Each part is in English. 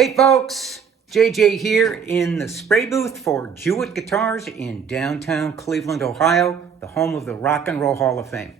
Hey folks, JJ here in the spray booth for Jewitt Guitars in downtown Cleveland, Ohio, the home of the Rock and Roll Hall of Fame.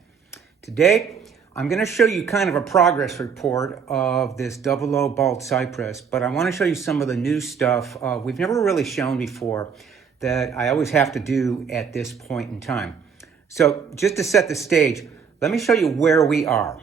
Today, I'm going to show you kind of a progress report of this double O bald cypress, but I want to show you some of the new stuff we've never really shown before that I always have to do at this point in time. So just to set the stage, let me show you where we are.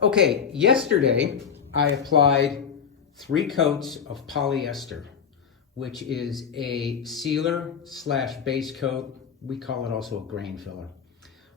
Okay, yesterday I applied 3 coats of polyester, which is a sealer slash base coat. We call it also a grain filler.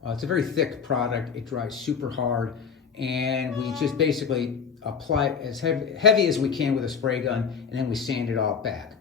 It's a very thick product. It dries super hard, and we just basically apply it as heavy as we can with a spray gun, and then we sand it all back.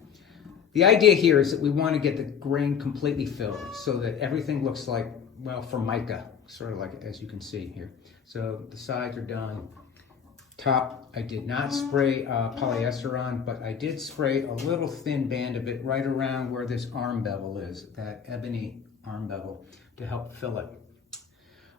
The idea here is that we want to get the grain completely filled so that everything looks like, well, Formica, sort of like as you can see here. So the sides are done. Top, I did not spray polyester on, but I did spray a little thin band of it right around where this arm bevel is, that ebony arm bevel, to help fill it.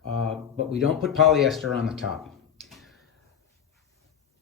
But we don't put polyester on the top.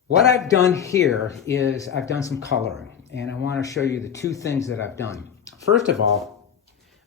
What I've done here is I've done some coloring, and I want to show you the 2 things that I've done. First of all,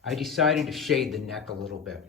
I decided to shade the neck a little bit.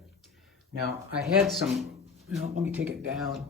Now, I had some, let me take it down.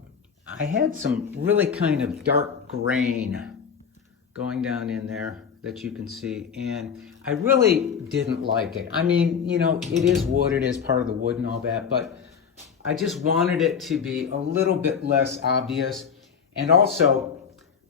I had some really kind of dark grain going down in there that you can see, and I really didn't like it. I mean, you know, it is wood, it is part of the wood and all that, but I just wanted it to be a little bit less obvious. And also,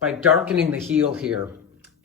by darkening the heel here,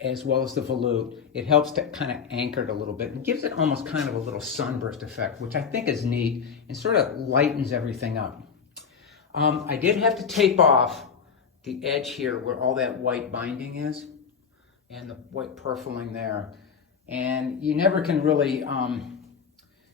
as well as the volute, it helps to kind of anchor it a little bit and gives it almost kind of a little sunburst effect, which I think is neat and sort of lightens everything up. I did have to tape off the edge here where all that white binding is and the white purfling there. And you never can really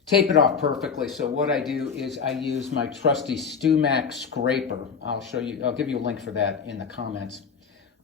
tape it off perfectly. So what I do is I use my trusty StewMac scraper. I'll give you a link for that in the comments,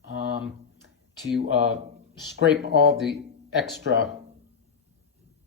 to scrape all the extra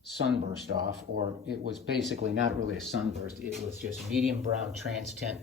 sunburst off, or it was basically not really a sunburst. It was just medium brown trans tint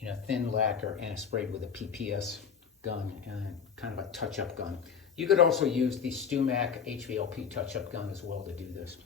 in a thin lacquer, and sprayed with a PPS gun and kind of a touch-up gun. You could also use the StewMac HVLP touch-up gun as well to do this.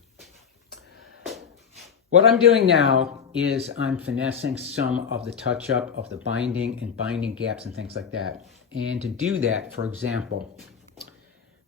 What I'm doing now is I'm finessing some of the touch-up of the binding and binding gaps and things like that. And to do that, for example,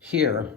here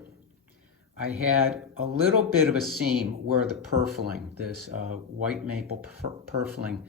I had a little bit of a seam where the purfling, this white maple purfling,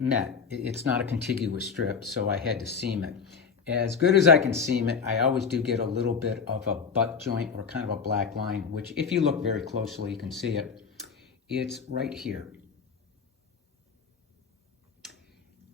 met. It's not a contiguous strip, so I had to seam it. As good as I can seam it, I always do get a little bit of a butt joint or kind of a black line, which if you look very closely, you can see it. It's right here.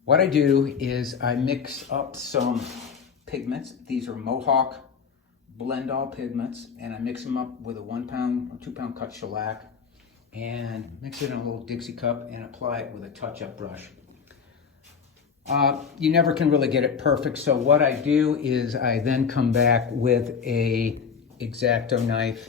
What I do is I mix up some pigments. These are Mohawk blend-all pigments, and I mix them up with a 1 pound or 2 pound cut shellac and mix it in a little Dixie cup and apply it with a touch-up brush. You never can really get it perfect, so what I do is I then come back with a X-Acto knife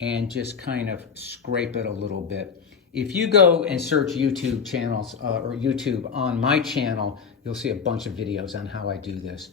and just kind of scrape it a little bit. If you go and search YouTube channels or YouTube on my channel, you'll see a bunch of videos on how I do this.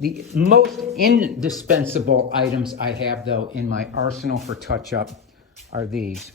The most indispensable items I have, though, in my arsenal for touch-up are these.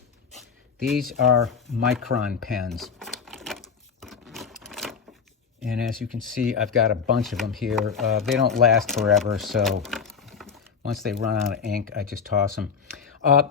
These are Micron pens. And as you can see, I've got a bunch of them here. They don't last forever, so once they run out of ink, I just toss them.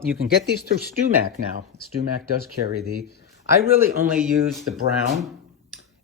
You can get these through StewMac now. StewMac does carry these. I really only use the brown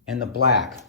and the black.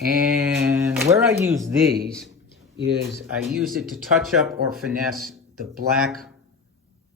And where I use these is I use it to touch up or finesse the black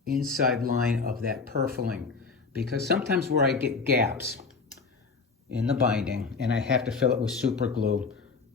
inside line of that purfling. Because sometimes where I get gaps in the binding and I have to fill it with super glue,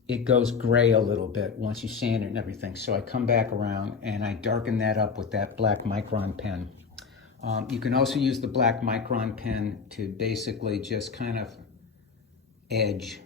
it goes gray a little bit once you sand it and everything. So I come back around and I darken that up with that black Micron pen. You can also use the black Micron pen to basically just kind of edge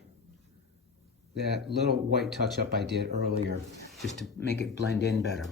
that little white touch-up I did earlier, just to make it blend in better.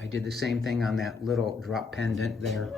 I did the same thing on that little drop pendant there.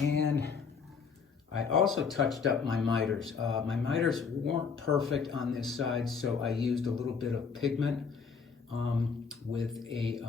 And I also touched up my miters. My miters weren't perfect on this side, so I used a little bit of pigment with a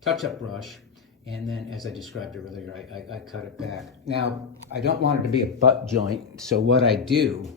touch-up brush, and then, as I described earlier, I cut it back. Now, I don't want it to be a butt joint, so what I do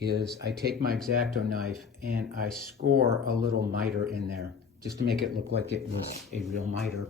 is I take my X-Acto knife and I score a little miter in there, just to make it look like it was a real miter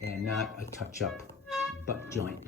and not a touch-up butt joint,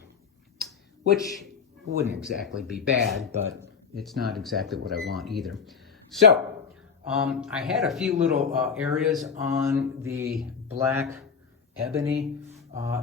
which wouldn't exactly be bad, but it's not exactly what I want either. So, I had a few little areas on the black ebony.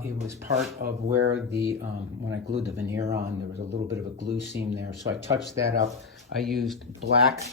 It was part of where the, when I glued the veneer on, there was a little bit of a glue seam there, so I touched that up. I used black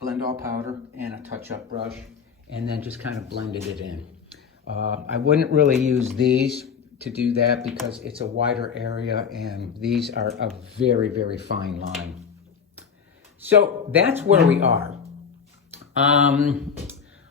blend all powder and a touch-up brush, and then just kind of blended it in. I wouldn't really use these to do that because it's a wider area, and these are a very, very fine line. So that's where we are.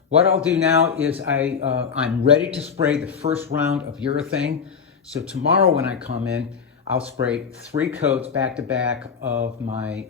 What I'll do now is I'm ready to spray the first round of urethane. So tomorrow when I come in, I'll spray 3 coats back to back of my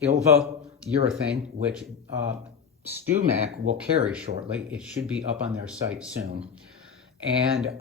Ilva urethane, which StuMac will carry shortly. It should be up on their site soon. And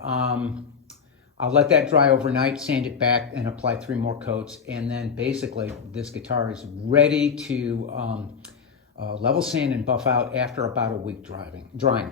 I'll let that dry overnight, sand it back, and apply 3 more coats. And then basically this guitar is ready to level sand and buff out after about a week drying.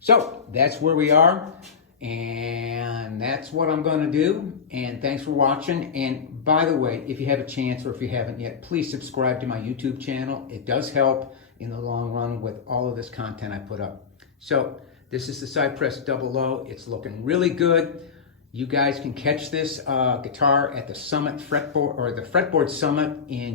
So that's where we are, and that's what I'm going to do. And thanks for watching. And by the way, if you have a chance, or if you haven't yet, please subscribe to my YouTube channel. It does help in the long run with all of this content I put up. So this is the Cypress 00. It's looking really good. You guys can catch this guitar at the Summit Fretboard, or the Fretboard Summit in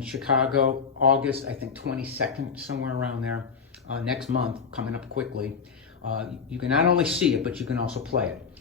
Chicago, August, I think 22nd, somewhere around there, next month, coming up quickly. You can not only see it, but you can also play it.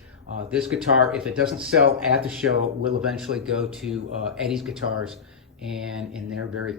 This guitar, if it doesn't sell at the show, will eventually go to Eddie's Guitars, and in their very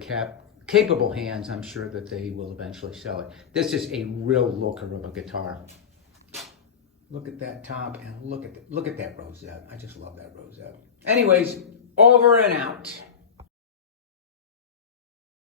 capable hands, I'm sure that they will eventually sell it. This is a real looker of a guitar. Look at that top, and look at that rosette. I just love that rosette. Anyways, over and out.